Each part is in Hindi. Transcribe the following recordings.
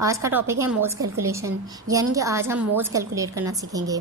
आज का टॉपिक है मोल्स कैलकुलेशन, यानी कि आज हम मोल्स कैलकुलेट करना सीखेंगे।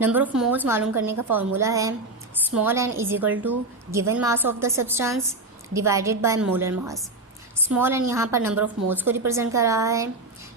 नंबर ऑफ मोल्स मालूम करने का फॉर्मूला है small n is equal to given mass of the substance divided by molar mass. Small n यहाँ पर नंबर ऑफ मोल्स को रिप्रेजेंट कर रहा है।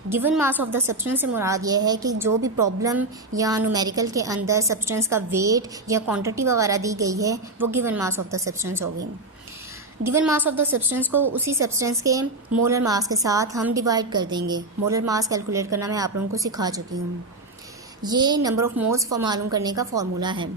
Given mass of the substance से मुराद ये है कि जो भी प्रॉब्लम या न्यूमेरिकल के अंदर सब्सटेंस का वेट या क्वांटिटी वगैरह दी गई है वो given mass of the substance होगी। Given mass of the substance को उसी सब्सटेंस के मोलर मास के साथ हम डिवाइड कर देंगे। मोलर मास कैलकुलेट करना मैं आप लोगों को सिखा चुकी हूँ। ये नंबर ऑफ मोल्स मालूम करने का फॉर्मूला है।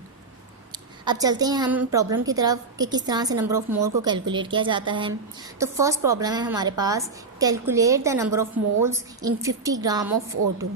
अब चलते हैं हम प्रॉब्लम की तरफ कि किस तरह से नंबर ऑफ मोल को कैलकुलेट किया जाता है। तो फर्स्ट प्रॉब्लम है हमारे पास, calculate the number of moles in 50 gram of O2।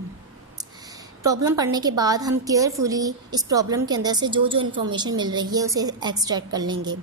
Problem पढ़ने के बाद हम केयरफुली इस प्रॉब्लम के अंदर से जो इन्फॉर्मेशन मिल रही है उसे एक्सट्रैक्ट कर लेंगे।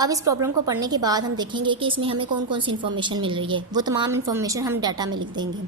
अब इस प्रॉब्लम को पढ़ने के बाद हम देखेंगे कि इसमें हमें कौन कौन सी इन्फॉर्मेशन मिल रही है। वो तमाम इन्फॉर्मेशन हम डाटा में लिख देंगे।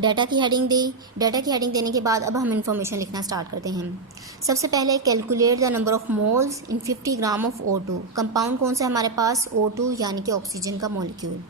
डाटा की हेडिंग दी। डाटा की हेडिंग देने के बाद अब हम इन्फॉर्मेशन लिखना स्टार्ट करते हैं। सबसे पहले calculate the number of moles in 50 gram of O2। Compound कौन सा है हमारे पास? O2 यानी कि ऑक्सीजन का मॉलिक्यूल।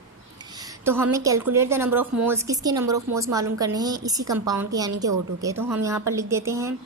तो हमें calculate the number of moles, किसके नंबर ऑफ मोल्स मालूम करने हैं? इसी कंपाउंड के यानी कि O2 के। तो हम यहाँ पर लिख देते हैं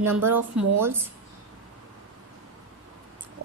number of moles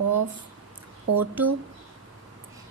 of O2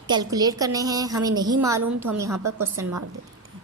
calculate करने हैं, हमें नहीं मालूम तो हम यहाँ पर क्वेश्चन मार्क दे देते हैं।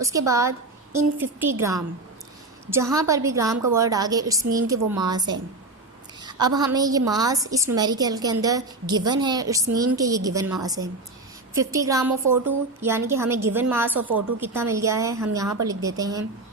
उसके बाद इन 50 ग्राम, जहाँ पर भी ग्राम का वर्ड आगे इट्स मीन कि वो मास है। अब हमें ये मास इस न्यूमेरिकल के अंदर गिवन है, इट्स मीन कि ये गिवन मास है 50 ग्राम ऑफ O2, यानी कि हमें गिवन मास ऑफ O2 कितना मिल गया है। हम यहाँ पर लिख देते हैं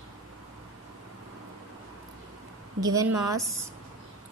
given mass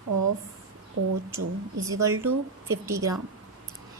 of O2 is equal to 50 gram.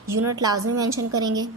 Unit लाजमी मेंशन करेंगे।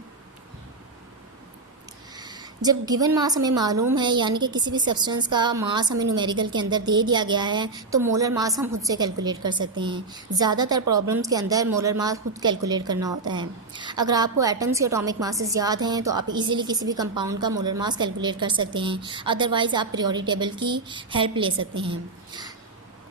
जब गिवन मास हमें मालूम है, यानी कि किसी भी सब्सटेंस का मास हमें न्यूमेरिकल के अंदर दे दिया गया है, तो मोलर मास हम खुद से कैलकुलेट कर सकते हैं। ज़्यादातर प्रॉब्लम्स के अंदर मोलर मास खुद कैलकुलेट करना होता है। अगर आपको एटम्स के एटॉमिक मासेस याद हैं तो आप इजीली किसी भी कंपाउंड का मोलर मास कैलकुलेट कर सकते हैं। अदरवाइज़ आप पीरियोडिक टेबल की हेल्प ले सकते हैं।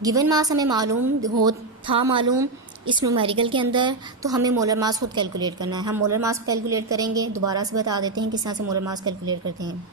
गिवन मास हमें मालूम इस न्यूमेरिकल के अंदर, तो हमें मोलर मास खुद कैलकुलेट करना है। हम मोलर मास कैलकुलेट करेंगे। दोबारा से बता देते हैं किस तरह से मोलर मास कैलकुलेट करते हैं।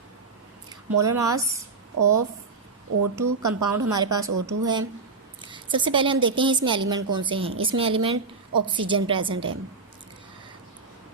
Molar mass of O2, compound हमारे पास O2 है। सबसे पहले हम देखते हैं इसमें एलिमेंट कौन से हैं। इसमें एलिमेंट ऑक्सीजन प्रेजेंट है।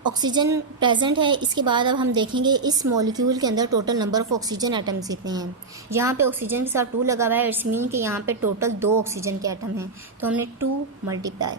ऑक्सीजन प्रेजेंट है। इसके बाद अब हम देखेंगे इस मॉलिक्यूल के अंदर total number of oxygen atoms कितने हैं। यहाँ पे ऑक्सीजन के साथ 2 लगा हुआ है, इट्स मीन कि यहाँ पे टोटल 2 ऑक्सीजन के एटम हैं। तो हमने 2 मल्टीप्लाई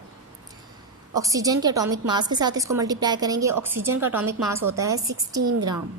ऑक्सीजन के एटॉमिक मास के साथ इसको मल्टीप्लाई करेंगे। ऑक्सीजन का एटॉमिक मास होता है 16 ग्राम।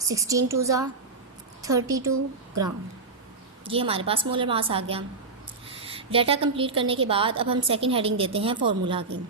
16 2 ज़ा 32 ग्राम। ये हमारे पास मोलर मास आ गया। डाटा कंप्लीट करने के बाद अब हम सेकेंड हेडिंग देते हैं फॉर्मूला की।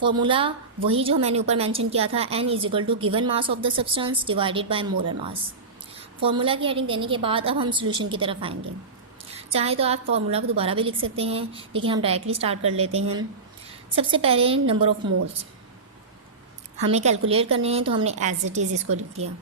फॉर्मूला वही जो मैंने ऊपर मेंशन किया था, n is equal to given mass of the substance divided by molar mass. Formula की हेडिंग देने के बाद अब हम सोल्यूशन की तरफ आएंगे। चाहे तो आप फॉर्मूला को दोबारा भी लिख सकते हैं, लेकिन हम डायरेक्टली स्टार्ट कर लेते हैं। सबसे पहले नंबर ऑफ मोल्स हमें कैलकुलेट करने हैं, तो हमने एज इट इज़ इसको लिख दिया।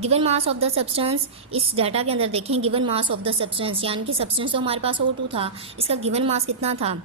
Given mass of the substance, इस डाटा के अंदर देखें given mass of the substance, यानी कि सब्सटेंस तो हमारे पास O2 था, इसका गिवन मास कितना था?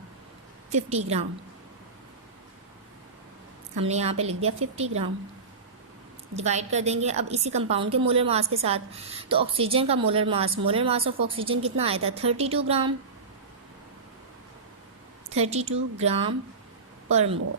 50 ग्राम। हमने यहाँ पे लिख दिया 50 ग्राम। डिवाइड कर देंगे अब इसी कंपाउंड के मोलर मास के साथ। तो ऑक्सीजन का मोलर मास ऑफ ऑक्सीजन कितना आया था? 32 ग्राम। 32 ग्राम पर मोल।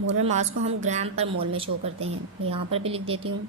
मोलर मास को हम ग्राम पर मोल में शो करते हैं। यहाँ पर भी लिख देती हूँ।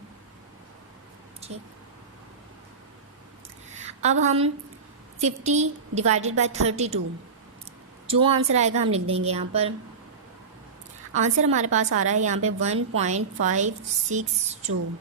ठीक। अब हम 50 डिवाइडेड बाय 32, जो आंसर आएगा हम लिख देंगे यहाँ पर। आंसर हमारे पास आ रहा है यहाँ पे 1.562।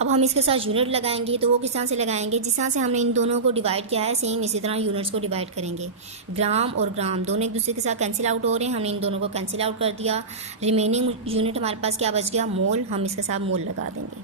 अब हम इसके साथ यूनिट लगाएंगे, तो वो किस तरह से लगाएंगे? जिस तरह से हमने इन दोनों को डिवाइड किया है, सेम इसी तरह यूनिट्स को डिवाइड करेंगे। ग्राम और ग्राम दोनों एक दूसरे के साथ कैंसिल आउट हो रहे हैं, हमने इन दोनों को कैंसिल आउट कर दिया। रिमेनिंग यूनिट हमारे पास क्या बच गया? मोल। हम इसके साथ मोल लगा देंगे।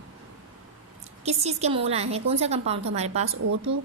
किस चीज़ के मोल आए हैं? कौन सा कंपाउंड था हमारे पास? O2,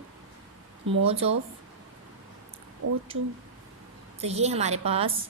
moles of O2। तो ये हमारे पास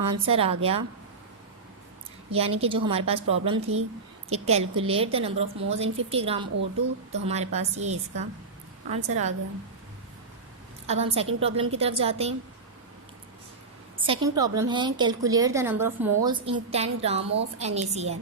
आंसर आ गया, यानी कि जो हमारे पास प्रॉब्लम थी कि calculate the number of moles in 50 gram O2, तो हमारे पास ये इसका आंसर आ गया। अब हम सेकंड प्रॉब्लम की तरफ जाते हैं। सेकंड प्रॉब्लम है calculate the number of moles in 10 gram of NaCl।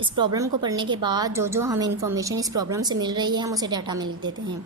इस प्रॉब्लम को पढ़ने के बाद जो हमें इन्फॉर्मेशन इस प्रॉब्लम से मिल रही है हम उसे डाटा में लिख देते हैं।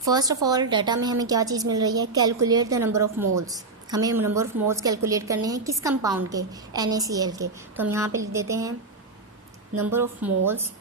फर्स्ट ऑफ ऑल डाटा में हमें क्या चीज़ मिल रही है, calculate the number of moles. हमें नंबर ऑफ मोल्स कैलकुलेट करने हैं किस कंपाउंड के, NaCl के। तो हम यहाँ पे लिख देते हैं number of moles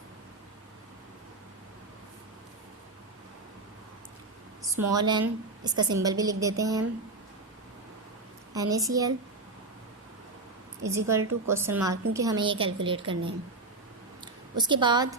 small n, इसका सिंबल भी लिख देते हैं NaCl is equal to question mark, क्योंकि हमें ये कैलकुलेट करने हैं। उसके बाद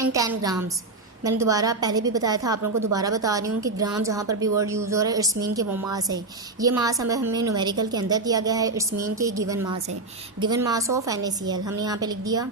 इन 10 ग्राम्स, मैंने दोबारा पहले भी बताया था, आप लोगों को दोबारा बता रही हूँ कि ग्राम जहाँ पर भी वर्ड यूज़ हो रहा है इट्स मीन के वो मास है। ये मास हमें न्यूमेरिकल के अंदर दिया गया है, इट्स मीन के गिवन मास है। गिवन मास ऑफ NaCl हमने यहाँ पे लिख दिया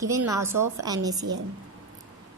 गिवन मास ऑफ NaCl।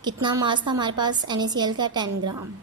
कितना मास था हमारे पास NaCl का, 10 ग्राम।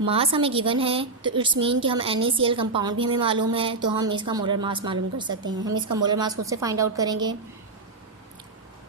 मास हमें गिवन है तो इट्स मीन कि हम NaCl कंपाउंड भी हमें मालूम है, तो हम इसका मोलर मास मालूम कर सकते हैं। हम इसका मोलर मास खुद से फाइंड आउट करेंगे।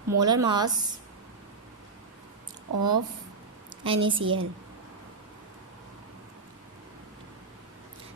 Molar mass of NaCl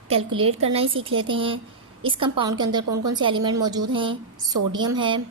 calculate करना ही सीख लेते हैं। इस कंपाउंड के अंदर कौन कौन से एलिमेंट मौजूद हैं, सोडियम है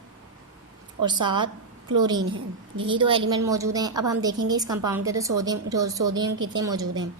और साथ क्लोरीन है, यही 2 एलिमेंट मौजूद हैं। अब हम देखेंगे इस कंपाउंड के तो सोडियम कितने मौजूद हैं।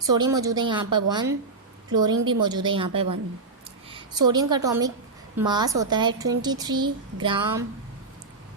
सोडियम मौजूद है यहाँ पर 1, क्लोरीन भी मौजूद है यहाँ पर 1। सोडियम का एटॉमिक मास होता है 23 gram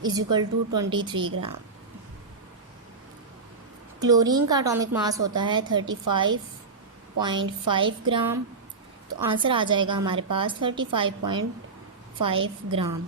is equal to 23 gram. Chlorine का एटॉमिक मास होता है 35.5 ग्राम। तो आंसर आ जाएगा हमारे पास 35.5 ग्राम।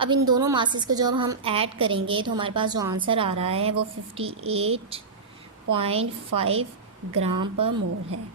अब इन दोनों मासेस को जब हम ऐड करेंगे तो हमारे पास जो आंसर आ रहा है वो 58.5 ग्राम पर मोल है।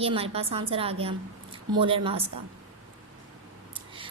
ये हमारे पास आंसर आ गया मोलर मास का।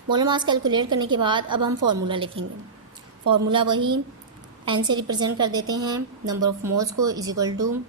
मोलर मास कैलकुलेट करने के बाद अब हम फार्मूला लिखेंगे। फार्मूला वही n से रिप्रेजेंट कर देते हैं नंबर ऑफ मोल्स को is equal to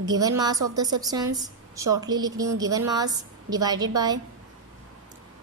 given mass of the substance, shortly लिख रही हूँ given mass divided by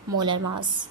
molar mass.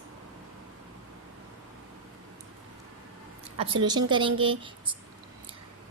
अब सोल्यूशन करेंगे,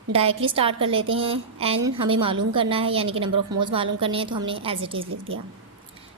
डायरेक्टली स्टार्ट कर लेते हैं। n हमें मालूम करना है यानी कि नंबर ऑफ मोल्स मालूम करने हैं, तो हमने एज इट इज़ लिख दिया।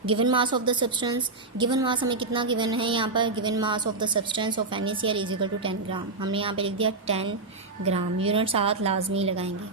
Given mass of the substance, given mass हमें कितना गिवन है यहाँ पर, given mass of the substance of NaCl is equal to 10 gram. हमने यहाँ पे लिख दिया 10 ग्राम, यूनिट साथ लाजमी लगाएंगे।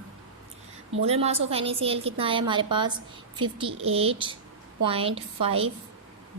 मोलर मास ऑफ NaCl कितना आया हमारे पास, 58.5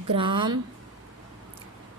ग्राम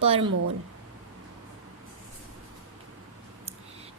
पर मोल।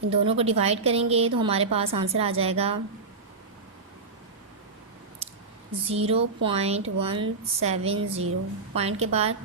इन दोनों को डिवाइड करेंगे तो हमारे पास आंसर आ जाएगा 0.170। पॉइंट के बाद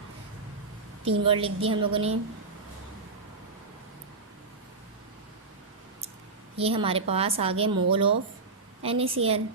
3 वर्ड लिख दिए हम लोगों ने। ये हमारे पास आ गए मोल ऑफ NaCl।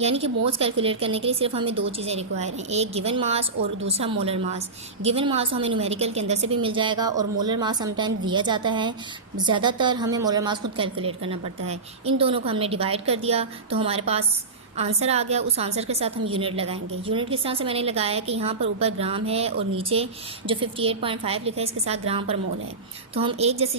यानी कि मोल्स कैलकुलेट करने के लिए सिर्फ हमें 2 चीज़ें रिक्वायर हैं, एक गिवन मास और दूसरा मोलर मास। गिवन मास हमें न्यूमेरिकल के अंदर से भी मिल जाएगा और मोलर मास समटाइम दिया जाता है, ज़्यादातर हमें मोलर मास खुद कैलकुलेट करना पड़ता है। इन दोनों को हमने डिवाइड कर दिया तो हमारे पास आंसर आ गया। उस आंसर के साथ हम यूनिट लगाएंगे। यूनिट किस तरह से मैंने लगाया कि यहाँ पर ऊपर ग्राम है और नीचे जो 58.5 लिखा है इसके साथ ग्राम पर मोल है, तो हम एक जैसे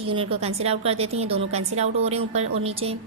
यूनिट को कैंसिल आउट कर देते हैं। दोनों कैंसिल आउट हो रहे हैं ऊपर और नीचे,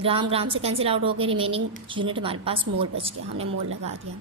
ग्राम से कैंसिल आउट हो गए, रिमेनिंग यूनिट हमारे पास मोल बच गया, हमने मोल लगा दिया।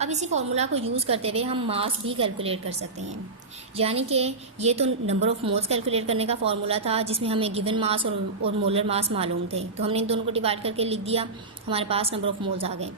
अब इसी फार्मूला को यूज़ करते हुए हम मास भी कैलकुलेट कर सकते हैं। यानी कि ये तो नंबर ऑफ़ मोल्स कैलकुलेट करने का फार्मूला था जिसमें हमें गिवन मास और मोलर मास मालूम थे, तो हमने इन दोनों को डिवाइड करके लिख दिया, हमारे पास नंबर ऑफ़ मोल्स आ गए।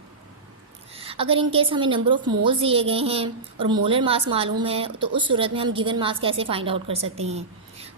अगर इन केस हमें नंबर ऑफ़ मोल्स दिए गए हैं और मोलर मास मालूम है तो उस सूरत में हम गिवन मास कैसे फाइंड आउट कर सकते हैं।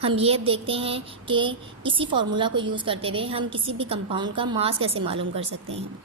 हम ये अब देखते हैं कि इसी फार्मूला को यूज़ करते हुए हम किसी भी कंपाउंड का मास कैसे मालूम कर सकते हैं।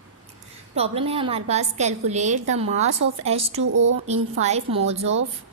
प्रॉब्लम है हमारे पास, calculate the mass of H2O in 5 moles of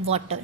water.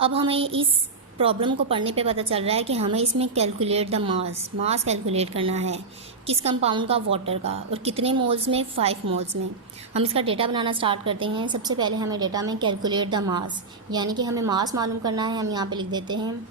अब हमें इस प्रॉब्लम को पढ़ने पे पता चल रहा है कि हमें इसमें कैलकुलेट द मास कैलकुलेट करना है किस कंपाउंड का, वाटर का, और कितने मोल्स में, 5 मोल्स में। हम इसका डेटा बनाना स्टार्ट करते हैं। सबसे पहले हमें डेटा में कैलकुलेट द मास यानी कि हमें मास मालूम करना है। हम यहाँ पे लिख देते हैं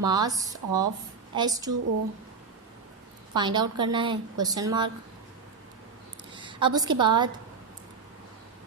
मास ऑफ H2O फाइंड आउट करना है क्वेश्चन मार्क। अब उसके बाद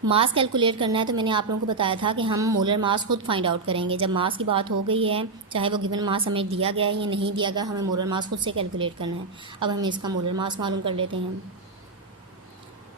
मास कैलकुलेट करना है। तो मैंने आप लोगों को बताया था कि हम मोलर मास खुद फाइंड आउट करेंगे। जब मास की बात हो गई है, चाहे वो गिवन मास हमें दिया गया है या नहीं दिया गया, हमें मोलर मास खुद से कैलकुलेट करना है। अब हमें इसका मोलर मास मालूम कर लेते हैं।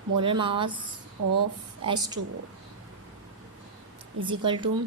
Molar mass of H2O is equal to,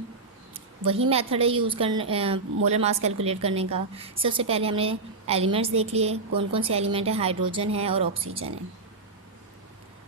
वही मेथड है यूज़ करने मोलर मास कैलकुलेट करने का। सबसे पहले हमने एलिमेंट्स देख लिए, कौन कौन से एलिमेंट है, हाइड्रोजन है और ऑक्सीजन है।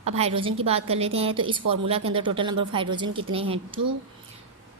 अब हाइड्रोजन की बात कर लेते हैं। तो इस फार्मूला के अंदर टोटल नंबर ऑफ हाइड्रोजन कितने हैं, 2।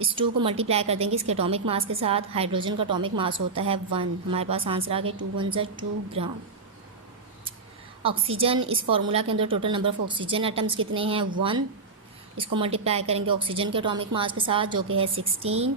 इस 2 को मल्टीप्लाई कर देंगे इसके एटॉमिक मास के साथ। हाइड्रोजन का एटॉमिक मास होता है 1। हमारे पास आंसर आ गया 2 1 जा 2 ग्राम। ऑक्सीजन, इस फार्मूला के अंदर total number of oxygen atoms कितने हैं, 1। इसको मल्टीप्लाई करेंगे ऑक्सीजन के एटॉमिक मास के साथ, जो कि है 16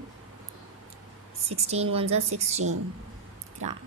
1 जा 16 ग्राम।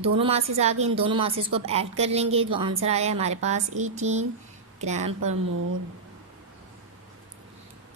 दोनों मासेस आ गए। इन दोनों मासेस को अब ऐड कर लेंगे। जो आंसर आया है हमारे पास 18 ग्राम पर मोल।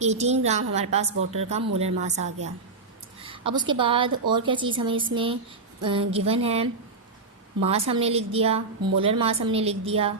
18 ग्राम हमारे पास वाटर का मोलर मास आ गया। अब उसके बाद और क्या चीज़ हमें इसमें गिवन है, मास हमने लिख दिया, मोलर मास हमने लिख दिया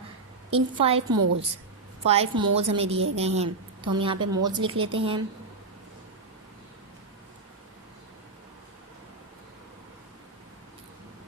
इन 5 मोल्स। 5 मोल्स हमें दिए गए हैं। तो हम यहाँ पे मोल्स लिख लेते हैं।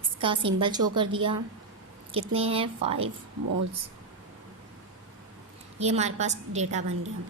इसका सिंबल शो कर दिया। कितने हैं, 5 मोल्स। ये हमारे पास डेटा बन गया।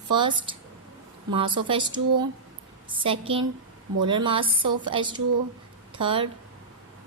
First mass of H2O, second molar mass of H2O, third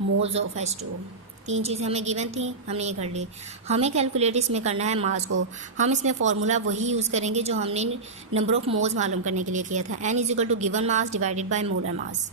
moles of H2O। 3 चीज़ें हमें गिवन थी, हमने ये कर ली। हमें कैलकुलेट इसमें करना है मास को। हम इसमें फार्मूला वही यूज़ करेंगे जो हमने नंबर ऑफ मोल्स मालूम करने के लिए किया था, N is equal to given mass divided by molar mass.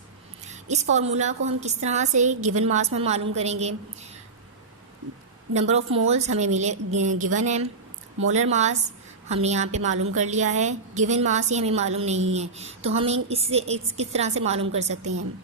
इस फार्मूला को हम किस तरह से गिवन मास में मालूम करेंगे, नंबर ऑफ मोल्स हमें मिले गिवन है, मोलर मास हमने यहाँ पे मालूम कर लिया है, गिवन मास ही हमें मालूम नहीं है। तो हमें इससे किस तरह से मालूम कर सकते हैं,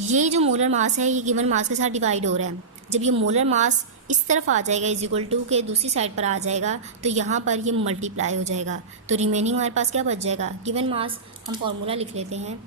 ये जो मोलर मास है ये गिवन मास के साथ डिवाइड हो रहा है। जब ये मोलर मास इस तरफ आ जाएगा इज इक्वल टू के दूसरी साइड पर आ जाएगा, तो यहाँ पर ये मल्टीप्लाई हो जाएगा। तो रिमेनिंग हमारे पास क्या बच जाएगा, गिवन मास। हम फार्मूला लिख लेते हैं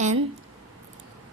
N।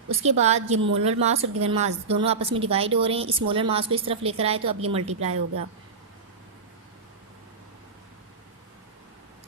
उसके बाद ये मोलर मास और गिवन मास दोनों आपस में डिवाइड हो रहे हैं। इस मोलर मास को इस तरफ लेकर आए तो अब ये मल्टीप्लाई हो गया।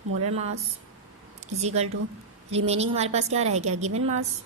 Molar mass is equal to remaining हमारे पास क्या रह गया, गिवन मास।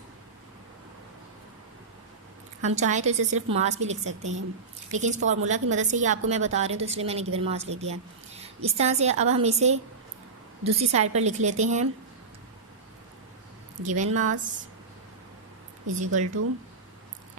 हम चाहें तो इसे सिर्फ मास भी लिख सकते हैं, लेकिन इस फार्मूला की मदद से ही आपको मैं बता रही हूँ तो इसलिए मैंने गिवन मास लिख दिया। इस तरह से अब हम इसे दूसरी साइड पर लिख लेते हैं। Given mass is equal to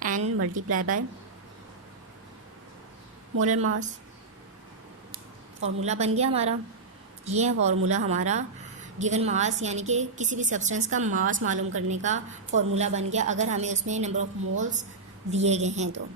N multiply by molar mass. Formula बन गया हमारा। ये है फार्मूला हमारा गिवन मास, यानी कि किसी भी सब्सटेंस का मास मालूम करने का फार्मूला बन गया अगर हमें उसमें नंबर ऑफ मोल्स दिए गए हैं तो।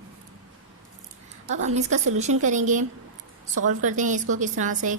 अब हम इसका सोल्यूशन करेंगे, सॉल्व करते हैं इसको किस तरह से।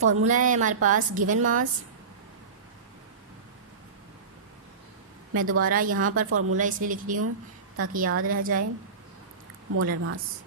फार्मूला है हमारे पास गिवन मास। मैं दोबारा यहाँ पर फार्मूला इसलिए लिख रही हूँ ताकि याद रह जाए, मोलर मास।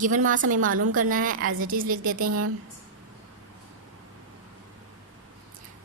गिवन मास हमें मालूम करना है, एज इट इज़ लिख देते हैं।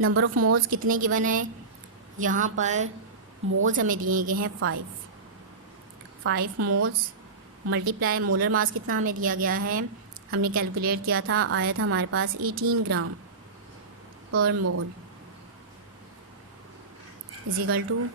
नंबर ऑफ मोल्स कितने गिवन है, यहाँ पर मोल्स हमें दिए गए हैं 5 मोल्स मल्टीप्लाई मोलर मास कितना हमें दिया गया है, हमने कैलकुलेट किया था, आया था हमारे पास 18 ग्राम पर मोल इज इक्वल टू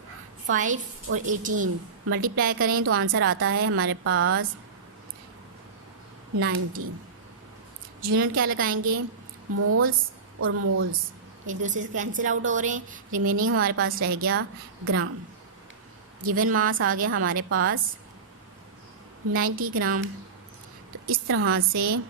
5 और 18 मल्टीप्लाई करें तो आंसर आता है हमारे पास 90। यूनिट क्या लगाएंगे, मोल्स और मोल्स एक दूसरे से कैंसिल आउट हो रहे हैं, रिमेनिंग हमारे पास रह गया ग्राम। गिवन मास आ गया हमारे पास 90 ग्राम। तो इस तरह से,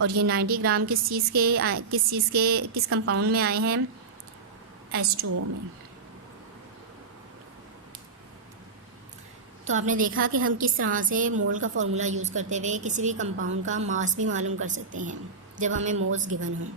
और ये 90 ग्राम किस कंपाउंड में आए हैं, H2O में। तो आपने देखा कि हम किस तरह से मोल का फॉर्मूला यूज़ करते हुए किसी भी कंपाउंड का मास भी मालूम कर सकते हैं जब हमें मोल्स गिवन हों।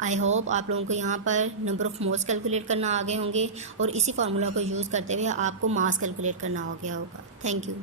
आई होप आप लोगों को यहाँ पर नंबर ऑफ़ मोल्स कैलकुलेट करना आ गए होंगे और इसी फार्मूला को यूज़ करते हुए आपको मास कैलकुलेट करना आ गया होगा। Thank you.